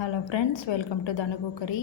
Hello friends, welcome to Thanu cookery.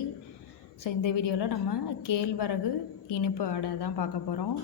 So இந்த வீடியோவில் நம்ம கேழ்வரகு இனிப்பு அடை தான் பார்க்க போகிறோம்.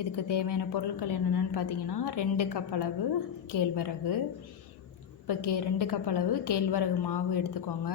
இதுக்கு தேவையான பொருட்கள் என்னென்னு பார்த்தீங்கன்னா 2 கப் அளவு கேழ்வரகு. இப்போ 2 கப் அளவு கேழ்வரகு மாவு எடுத்துக்கோங்க.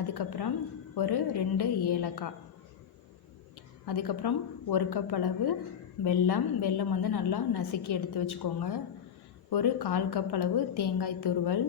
அதுக்கப்புறம் ஒரு 2 ஏலக்காய், அதுக்கப்புறம் 1 கப் அளவு வெல்லம் வந்து நல்லா நசுக்கி எடுத்து வச்சுக்கோங்க. ஒரு 1/4 கப் அளவு தேங்காய் துருவல்,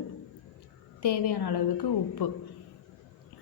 தேவையான அளவுக்கு உப்பு.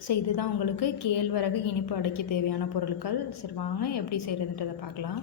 ஸோ இதுதான் உங்களுக்கு கேழ்வரகு இனிப்பு அடைக்க தேவையான பொருட்கள். சரி, வாங்க எப்படி செய்கிறதுன்றதை பார்க்கலாம்.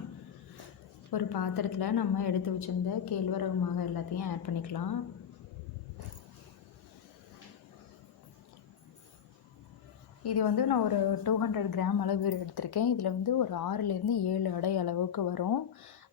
ஒரு பாத்திரத்தில் நம்ம எடுத்து வச்சுருந்த கேழ்வரகு மாவு எல்லாத்தையும் ஆட் பண்ணிக்கலாம். இது நான் ஒரு 200 கிராம் அளவு எடுத்திருக்கேன். இதில் ஒரு 6லேருந்து 7 அடை அளவுக்கு வரும்.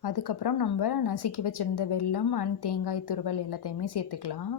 அதுக்கப்புறம் நம்ம நசுக்கி வச்சுருந்த வெல்லம் அண்ட் தேங்காய் துருவல் எல்லாத்தையுமே சேர்த்துக்கலாம்.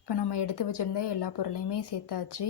இப்போ நம்ம எடுத்து வச்சுருந்த எல்லா பொருளையுமே சேர்த்தாச்சு.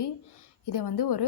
இதை ஒரு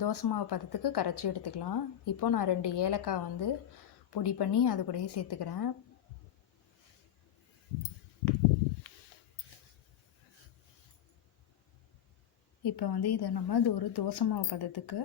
தோசை மாவு பதத்துக்கு கரைச்சி எடுத்துக்கலாம். இப்போது நான் 2 ஏலக்காய் பொடி பண்ணி அது கூடயே சேர்த்துக்கிறேன். இப்போ இதை நம்ம ஒரு தோசை மாவு பதத்துக்கு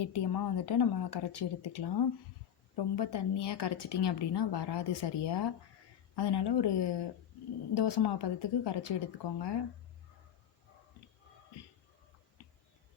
கெட்டியமாக நம்ம கரைச்சி எடுத்துக்கலாம். ரொம்ப தண்ணியாக கரைச்சிட்டிங்க அப்படின்னா வராது சரியாக. அதனால் ஒரு தோசை மாவு பதத்துக்கு கரைச்சி எடுத்துக்கோங்க.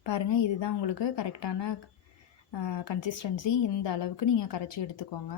பாருங்கள், இதுதான் உங்களுக்கு கரெக்டான கன்சிஸ்டன்சி. இந்த அளவுக்கு நீங்கள் கரைச்சி எடுத்துக்கோங்க.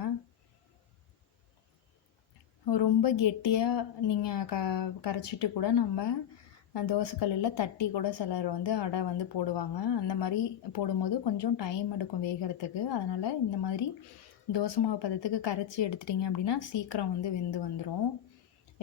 ரொம்ப கெட்டியாக நீங்கள் கரைச்சிட்டு கூட நம்ம தோசைக்கல்லில் தட்டி கூட சிலர் அடை போடுவாங்க. அந்த மாதிரி போடும்போது கொஞ்சம் டைம் எடுக்கும் வேகிறதுக்கு. அதனால் இந்த மாதிரி தோசை மாவு பதத்துக்கு கரைச்சி எடுத்துட்டிங்க அப்படின்னா சீக்கிரம் வெந்து வந்துடும்.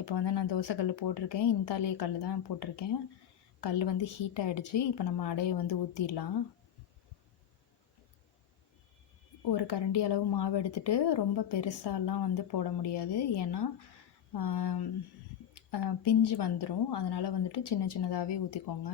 இப்போ நான் தோசைக்கல் போட்டிருக்கேன். இந்தாலிய கல் தான் போட்டிருக்கேன். கல் ஹீட் ஆகிடுச்சு. இப்போ நம்ம அடையை ஊற்றிடலாம். ஒரு கரண்டி அளவு மாவு எடுத்துகிட்டு ரொம்ப பெருசாலாம் போட முடியாது. ஏன்னா பிஞ்சு வந்துடும். அதனால் சின்ன சின்னதாகவே ஊற்றிக்கோங்க.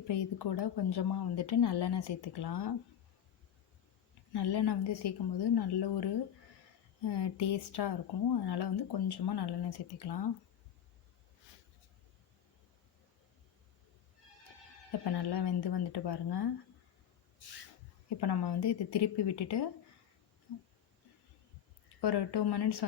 இப்போ இது கூட கொஞ்சமாக நல்லெண்ணெய் சேர்த்துக்கலாம். நல்லெண்ணெய் சேர்க்கும்போது நல்ல ஒரு டேஸ்ட்டாக இருக்கும். அதனால் கொஞ்சமாக நல்லெண்ணெய் சேர்த்துக்கலாம். இப்போ நல்லா வெந்து வந்துட்டு பாருங்கள். இப்போ நம்ம இதை திருப்பி விட்டுட்டு ஒரு 2 மினிட்ஸ்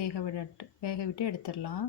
வேக விட்டு எடுத்துடலாம்.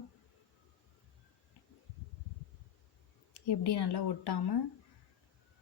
எப்படி நல்லா ஒட்டாமல்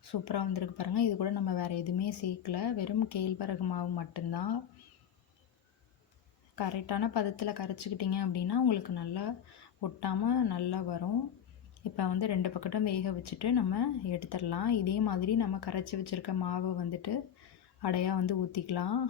சூப்பராக வந்திருக்கு பாருங்கள். இது கூட நம்ம வேறு எதுவுமே சேர்க்கல, வெறும் கேழ்வரகு மாவு மட்டும்தான். கரெக்டான பதத்தில் கரைச்சிக்கிட்டிங்க அப்படின்னா உங்களுக்கு நல்லா ஒட்டாமல் நல்லா வரும். இப்போ 2 பக்கட்டும் வேக வச்சுட்டு நம்ம எடுத்துடலாம். இதே மாதிரி நம்ம கரைச்சி வச்சுருக்க மாவை அடையாக ஊற்றிக்கலாம்.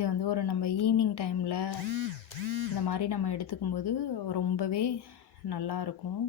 இது ஒரு நம்ம ஈவினிங் டைமில் இந்த மாதிரி நம்ம எடுத்துக்கும்போது ரொம்பவே நல்லாயிருக்கும்.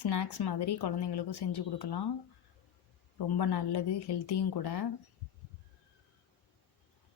ஸ்நாக்ஸ் மாதிரி குழந்தைங்களுக்கும் செஞ்சு கொடுக்கலாம். ரொம்ப நல்லது, ஹெல்த்தியும் கூட.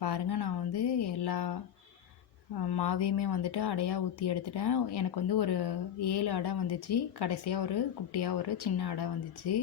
பாருங்கள், நான் எல்லா மாவையுமே அடையாக ஊற்றி எடுத்துட்டேன். எனக்கு ஒரு 7 அடை வந்துச்சு. கடைசியாக ஒரு குட்டியாக ஒரு சின்ன அடை வந்துச்சு.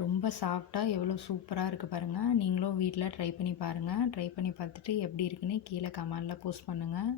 ரொம்ப சாஃப்டாக எவ்வளோ சூப்பராக இருக்குது பாருங்கள். நீங்களும் வீட்டில் ட்ரை பண்ணி பாருங்கள். ட்ரை பண்ணி பார்த்துட்டு எப்படி இருக்குன்னு கீழே கமெண்டில் போஸ்ட் பண்ணுங்கள்.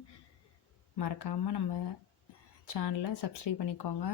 மறக்காமல் நம்ம சேனலை சப்ஸ்கிரைப் பண்ணிக்கோங்க.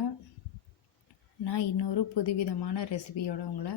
நான் இன்னொரு புதுவிதமான ரெசிபியோடு உங்களை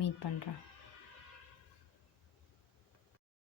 மீட் பண்ணுறேன்.